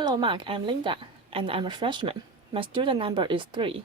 Hello, Mark. I'm Linda, and I'm a freshman. My student number is 3.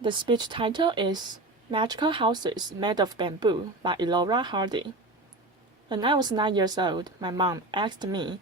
The speech title is Magical Houses Made of Bamboo by Elora Hardy. When I was 9 years old, my mom asked me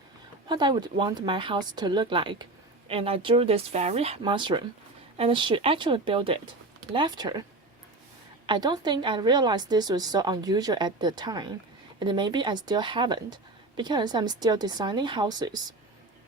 what I would want my house to look like, and I drew this fairy mushroom, and she actually built it. Laughter. I don't think I realized this was so unusual at the time, and maybe I still haven't, because I'm still designing houses.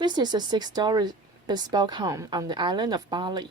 This is a 6-story bespoke home on the island of Bali.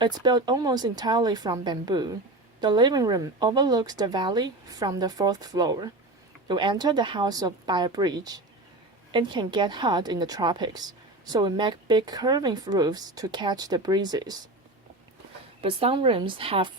It's built almost entirely from bamboo. The living room overlooks the valley from the 4th floor. You enter the house by a bridge. It can get hot in the tropics, so we make big curving roofs to catch the breezes. But some rooms have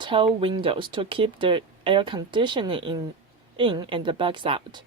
tall windows to keep the air conditioning in and the bugs out.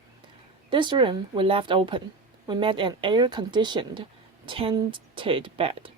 This room we left open. We made an air-conditioned, tented bed,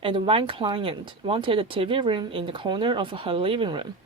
and one client wanted a TV room in the corner of her living room.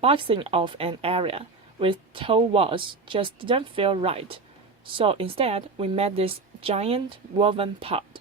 Boxing off an area with tall walls just didn't feel right, so instead we made this giant woven pot.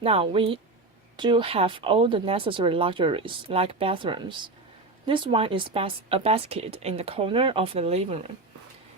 Now we do have all the necessary luxuries, like bathrooms. This one is a basket in the corner of the living room,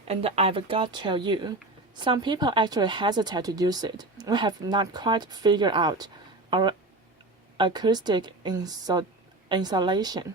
and I've got to tell you, some people actually hesitate to use it. We have not quite figured out our acoustic insulation.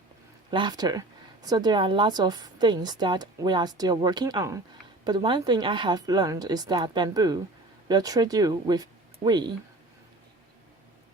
Laughter. So there are lots of things that we are still working on. But one thing I have learned is that bamboo will treat you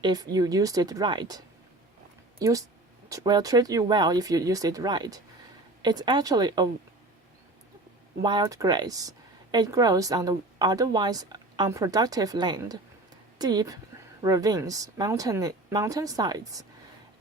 if you use it right. Will treat you well if you use it right. It's actually a wild grass. It grows on the otherwise unproductive land, deep ravines, mountainsides.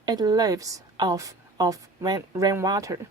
It lives off of rainwater,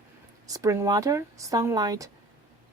spring water, sunlight,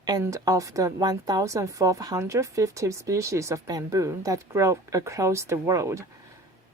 and of the 1,450 species of bamboo that grow across the world.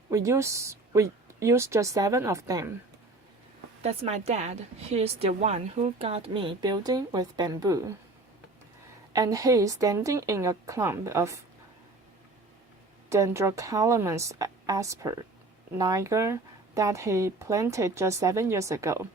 We use just 7 of them. That's my dad. He is the one who got me building with bamboo. And he is standing in a clump of Dendrocalamus asper, niger, that he planted just 7 years ago.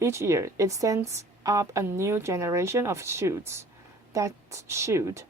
Each year, it sends up a new generation of shoots that shoot.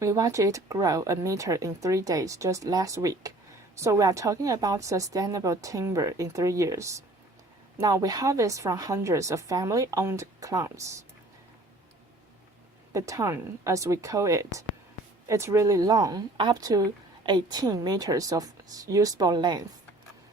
We watched it grow a meter in 3 days just last week. So we are talking about sustainable timber in 3 years. Now we harvest from hundreds of family-owned clumps. Baton, as we call it. It's really long, up to 18 meters of usable length.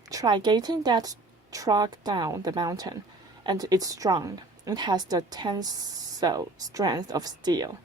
Try getting that truck down the mountain, and it's strong. It has the tensile strength of steel,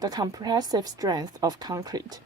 the compressive strength of concrete.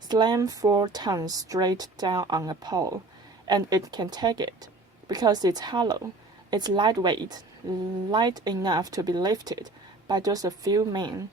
Slam 4 tons straight down on a pole, and it can take it. Because it's hollow, it's lightweight, light enough to be lifted by just a few men,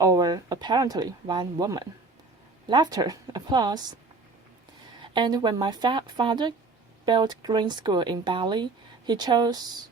or apparently one woman. Laughter, applause. And when my father built green school in Bali, he chose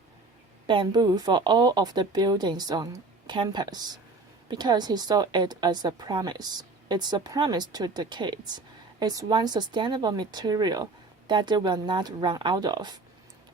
bamboo for all of the buildings on campus, because he saw it as a promise. It's a promise to the kids. It's one sustainable material that they will not run out of.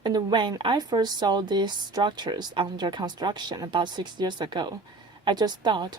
And when I first saw these structures under construction about 6 years ago, I just thought,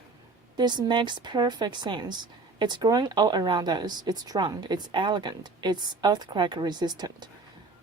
this makes perfect sense. It's growing all around us. It's strong. It's elegant. It's earthquake resistant.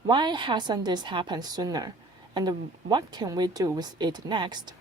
Why hasn't this happened sooner? And what can we do with it next?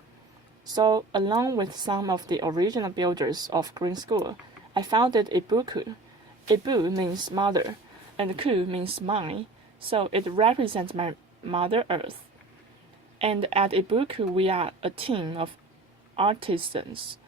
So, along with some of the original builders of Green School, I founded Ibuku. Ibu means mother, and Ku means mine, so it represents my Mother Earth. And at Ibuku, we are a team of artisans,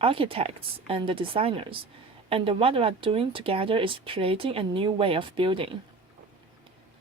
architects, and designers, and what we are doing together is creating a new way of building.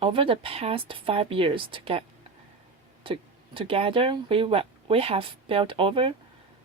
Over the past 5 years together, we have built over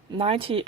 50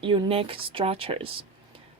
unique structures,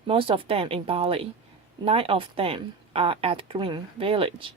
most of them in Bali. 9 of them are at Green Village.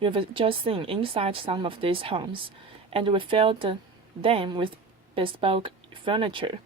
You've just seen inside some of these homes, and we filled them with bespoke furniture.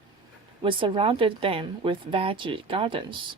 We surrounded them with veggie gardens.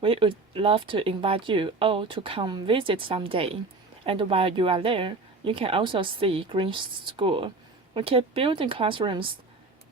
We would love to invite you all to come visit someday. And while you are there, you can also see Green School. We keep building classrooms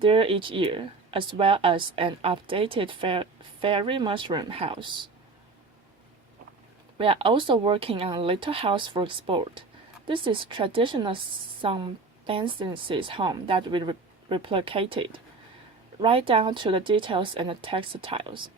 there each year, as well as an updated fairy mushroom house. We are also working on a little house for sport. This is traditional Sambanensis home that we replicated, right down to the details and the textiles.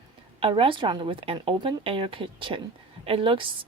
A restaurant with an open-air kitchen. It looks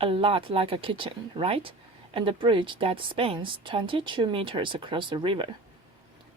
a lot like a kitchen, right? And a bridge that spans 22 meters across the river.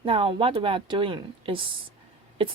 Now, what we are doing it's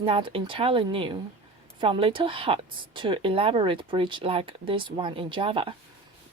not entirely new. From little huts to elaborate bridge like this one in Java,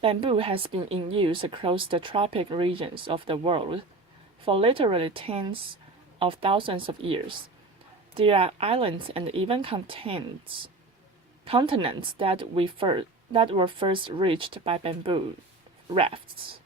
bamboo has been in use across the tropic regions of the world for literally tens of thousands of years. There are islands and even continents that were first reached by bamboo rafts.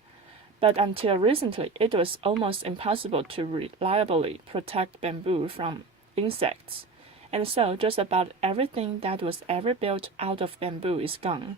But until recently, it was almost impossible to reliably protect bamboo from insects, and so just about everything that was ever built out of bamboo is gone.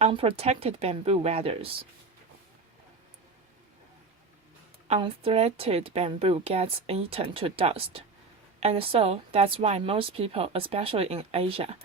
Unprotected bamboo weathers. Unthreaded bamboo gets eaten to dust, and so that's why most people, especially in Asia,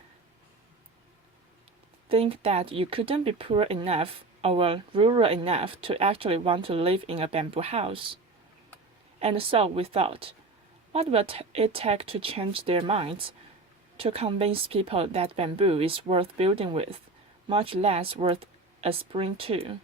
think that you couldn't be poor enough or rural enough to actually want to live in a bamboo house. And so we thought, what will it take to change their minds, to convince people that bamboo is worth building with, much less worth a spring to?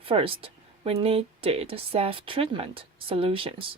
First, we needed self-treatment solutions.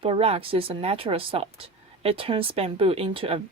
Borax is a natural salt. It turns bamboo into a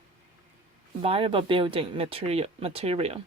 viable building material.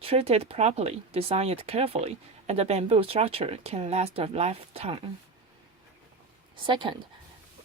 Treat it properly, design it carefully, and the bamboo structure can last a lifetime. Second,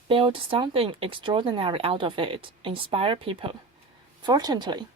build something extraordinary out of it, inspire people. Fortunately,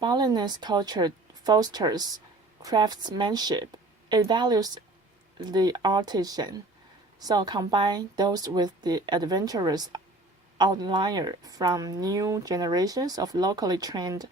Balinese culture fosters craftsmanship. It values the artisan. So combine those with the adventurous outlier from new generations of locally trained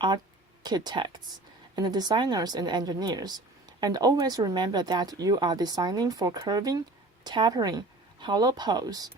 architects and designers and engineers, and always remember that you are designing for curving, tapering, hollow poles.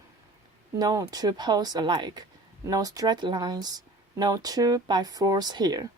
No two poles alike, no straight lines, no 2x4s here.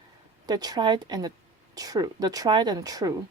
The tried and true,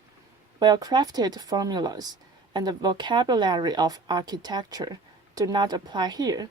well-crafted formulas and the vocabulary of architecture do not apply here.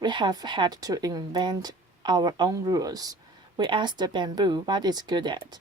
We have had to invent our own rules. We ask the bamboo what it's good at,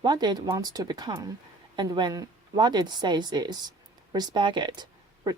what it wants to become, and when what it says is, respect it,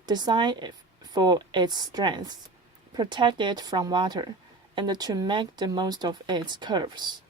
design it for its strengths, protect it from water, and to make the most of its curves.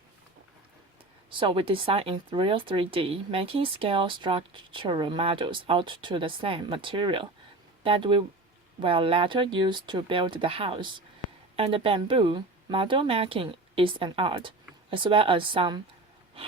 So we design in real 3D, making scale structural models out to the same material that we will later use to build the house. And the bamboo model making is an art, as well as some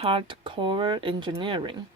hardcore engineering.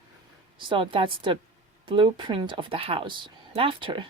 So that's the blueprint of the house, laughter.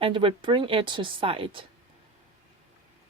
And we bring it to site.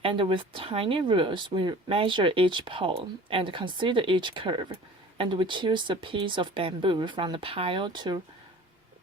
And with tiny rules, we measure each pole and consider each curve, and we choose a piece of bamboo from the pile to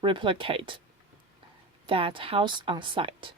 replicate that house on site.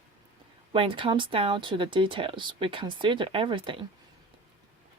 When it comes down to the details, we consider everything.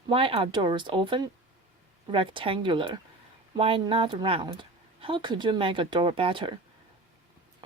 Why are doors often rectangular? Why not round? How could you make a door better?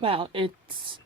Well, its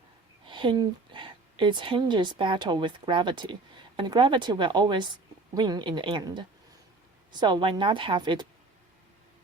hinges battle with gravity, and gravity will always win in the end. So why not have it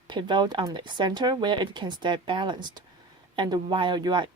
pivot on the center where it can stay balanced? And while you are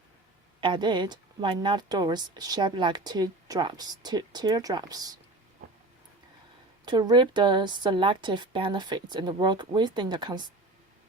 at it, why not doors shaped like teardrops? To reap the selective benefits and work within the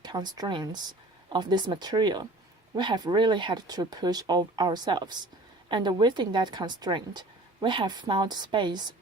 constraints of this material, we have really had to push ourselves, and within that constraint, we have found space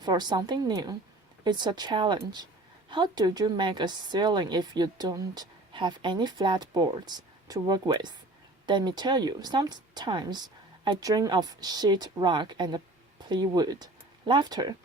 for something new. It's a challenge. How do you make a ceiling if you don't have any flat boards to work with? Let me tell you, sometimes I dream of sheet rock and plywood, laughter.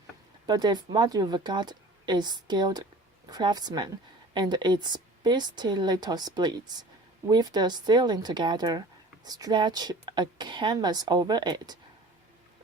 But if what you've got is skilled craftsman and its beastly little splits, weave the ceiling together, stretch a canvas over it,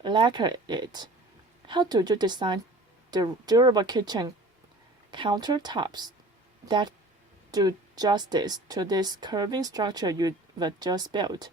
lacquer it. How do you design the durable kitchen countertops that do justice to this curving structure you've just built?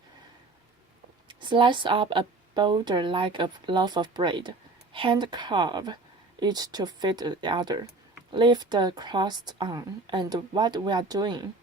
Slice up a boulder like a loaf of bread, hand carve each to fit the other. Leave the crust on, and what we are doing,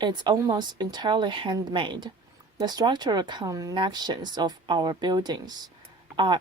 it's almost entirely handmade. The structural connections of our buildings are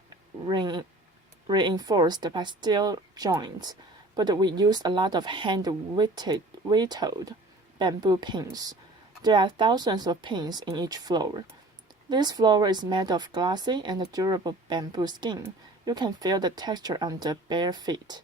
reinforced by steel joints, but we use a lot of hand-whittled bamboo pins. There are thousands of pins in each floor. This floor is made of glossy and durable bamboo skin. You can feel the texture on the bare feet.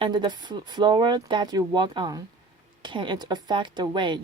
And the floor that you walk on, can it affect the way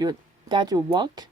that you walk?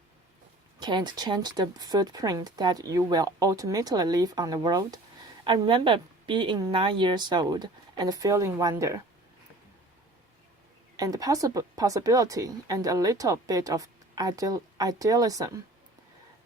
Can it change the footprint that you will ultimately leave on the world? I remember being 9 years old and feeling wonder and possibility and a little bit of idealism.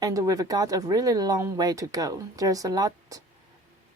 And we've got a really long way to go. There's a lot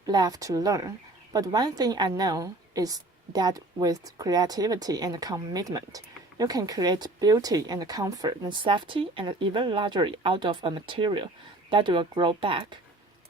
left to learn. But one thing I know is that with creativity and commitment, you can create beauty and comfort and safety and even luxury out of a material that will grow back.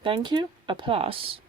Thank you. Applause.